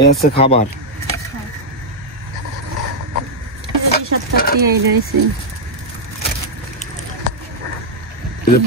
এই আছে খাবার।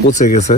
পচে গেছে।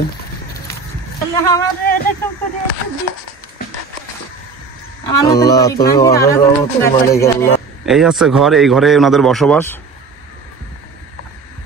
এই আছে ঘর, এই ঘরে ওনাদের বসবাস।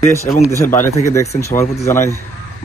দেশ এবং দেশের বাইরে থেকে দেখছেন সবার প্রতি জানাই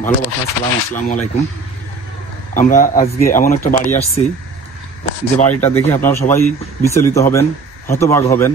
ভালোবাসা, আসসালামু আলাইকুম। আমরা আজকে এমন একটা বাড়ি আসছি যে বাড়িটা দেখে আপনারা সবাই বিচলিত হবেন, হতবাক হবেন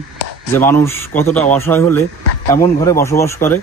যে মানুষ কতটা অসহায় হলে এমন ঘরে বসবাস করে।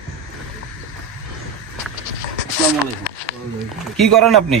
কি করেন আপনি?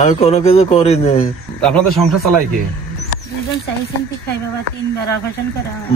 আমি কোনো কিছু করিনি। আপনাদের সংসার চালাই কে?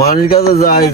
মানুষ কাছে যায়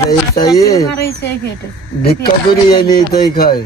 ভিক্ষা করি এইটাই খায়।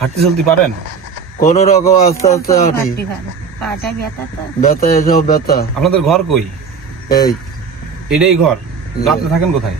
হাঁটতে চলতে পারেন? কোন রকম আস্তে আস্তে হাঁটি। ব্যথা এসব ব্যথা। আপনাদের ঘর কই? এটাই ঘর। রাত্রে থাকেন কোথায়?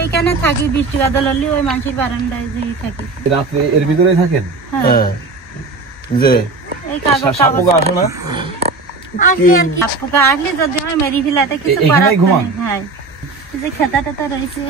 এইখানে থাকি, বৃষ্টি বাদল হলে ওই মানুষের বারান্দায় যেই থাকি। রাত্রে এর ভিতরেই থাকেন? হ্যাঁ। যে এই কাগজ সাপোকা আসে না? আসলে আর কি সাপোকা আসলে যদি আমি মেরি ফেলাতে কিছু করার নেই। হ্যাঁ, যে খেতা টেতা রয়েছে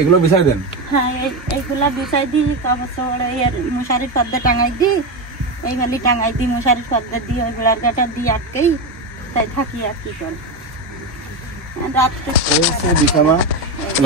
এগুলো বিছাই দেন? হ্যাঁ, এইগুলা বিছাই দিই, কাপড় চোপড় এর মশারির পর্দা টাঙাই দিই, এই বালি টাঙাই দিই, মশারির পর্দা দিই, ওই বেড়ার গাটা দিই আটকেই তাই থাকি। আর কি করি রাত্রে বিছানা,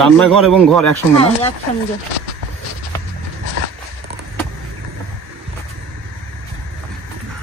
রান্নাঘর এবং ঘর একসঙ্গে না? একসঙ্গে।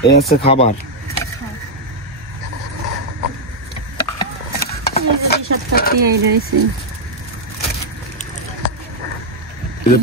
এই আছে খাবার।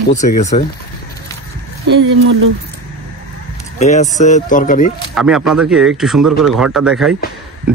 পচে গেছে। এই আছে তরকারি। আমি আপনাদেরকে একটু সুন্দর করে ঘরটা দেখাই,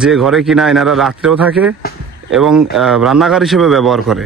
যে ঘরে কিনা এনারা রাত্রেও থাকে এবং রান্নাঘর হিসেবে ব্যবহার করে।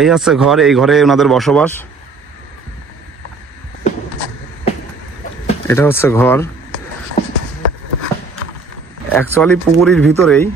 এই আছে ঘর, এই ঘরে ওনাদের বসবাস। এটা হচ্ছে ঘর। অ্যাকচুয়ালি পুকুরের ভিতরেই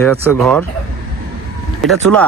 এই হচ্ছে ঘর। এটা চুলা?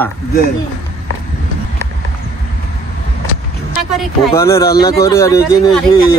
ওখানে রান্না করে আর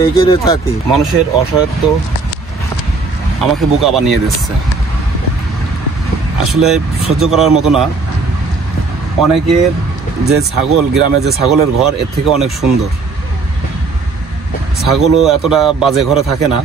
এখানে থাকি। মানুষের অসহায়ত্ব আমাকে বোকা বানিয়ে দিচ্ছে, আসলে সহ্য করার মতো না। অনেকের যে ছাগল, গ্রামে যে ছাগলের ঘর এর থেকে অনেক সুন্দর। ছাগলও এতটা বাজে ঘরে থাকে না।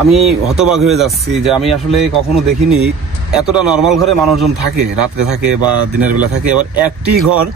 আমি হতবাক হয়ে যাচ্ছি যে আমি আসলে কখনো দেখিনি এতটা নর্মাল ঘরে মানুষজন থাকে, রাত্রে থাকে বা দিনের বেলা থাকে। এবার একটি ঘর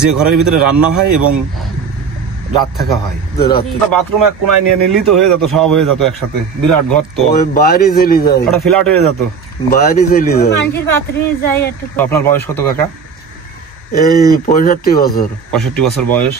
যে ঘরের ভিতরে রান্না হয় এবং রাত থাকা হয়। বাথরুম এক কোনায় নিয়ে নিলেই তো হয়ে যেত, সব হয়ে যেত একসাথে। বিরাট ঘর তো বাইরে চলে যায়, ওটা ফ্ল্যাট হয়ে যেত, বাইরে চলে যায়। আপনার বয়স কত কাকা? এই 65 বছর। 65 বছর বয়স।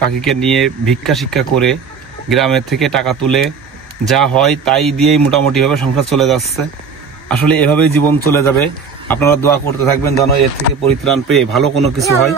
কাকিকে নিয়ে ভিক্ষা শিক্ষা করে গ্রামের থেকে টাকা তুলে যা হয় তাই দিয়েই মোটামুটি ভাবে সংসার চলে যাচ্ছে। আসলে এভাবেই জীবন চলে যাবে। আপনারা দোয়া করতে থাকবেন যেন এর থেকে পরিত্রাণ পেয়ে ভালো কোনো কিছু হয়।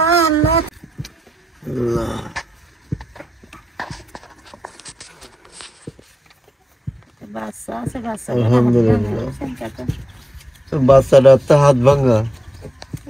বাচ্চাটা তো হাত ভাঙা,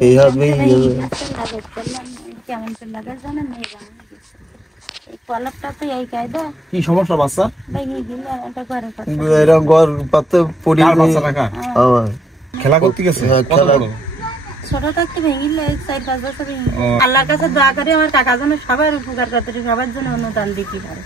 এই হাত ভেঙে গেছে। কেমন লাগে জানেন? কি সমস্যা বাচ্চা? খেলা করতে গেছে? ছোট থাকতে ভেঙে 4-5 বছর। আল্লাহর কাছে দোয়া করি আমার কাকা যেন সবার উপকার করতে, সবার জন্য অনুদান দিতে পারে।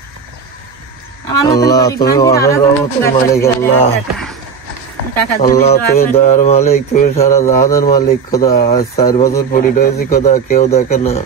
আল্লাহ তুমি দয়ার মালিক, তুমি সারা জাহানের মালিক। খোদা 4 বছর পড়ি রয়েছি, খোদা কেউ দেখে না।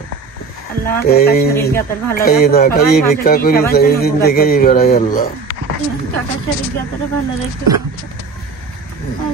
এই না খাইয়ে ভিক্ষা করি, সেই দিন থেকেই বেড়াই। আল্লাহ কাকার শরীর জ্ঞাতরে ভালো রেখে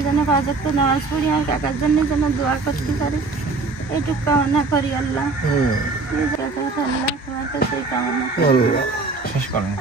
যেন 5 ওয়াক্ত নামাজ পড়ি, আর কাকার জন্য যেন দোয়া করতে পারি, এইটুকু কামনা করি। আল্লাহ তোমার কাছে কামনা করি।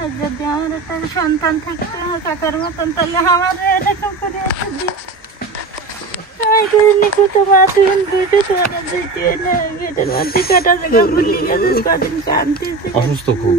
আর যদি আমার একটা সন্তান থাকতো আমার কাকার মতন, তাহলে আমার এরকম করে অসুস্থ খুব।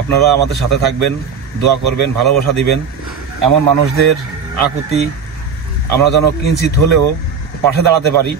আপনারা আমাদের সাথে থাকবেন, দোয়া করবেন, ভালোবাসা দিবেন। এমন মানুষদের আকুতি আমরা যেন কিঞ্চিত হলেও পাশে দাঁড়াতে পারি,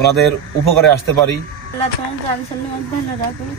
ওনাদের উপকারে আসতে পারি। আল্লাহ তোমার ভালো রাখুন।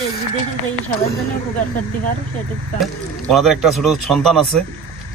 দেশ বিদেশে যাই সবার জন্য উপকার করতে পারো সেটুকু কাজ। ওনাদের একটা ছোট সন্তান আছে,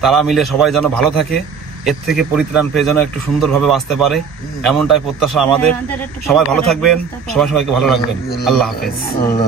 তারা মিলে সবাই যেন ভালো থাকে, এর থেকে পরিত্রাণ পেয়ে যেন একটু সুন্দরভাবে বাঁচতে পারে, এমনটাই প্রত্যাশা আমাদের। আমাদের একটু সবাই ভালো থাকবেন, সবাই সবাইকে ভালো রাখবেন। আল্লাহ হাফেজ। আল্লাহ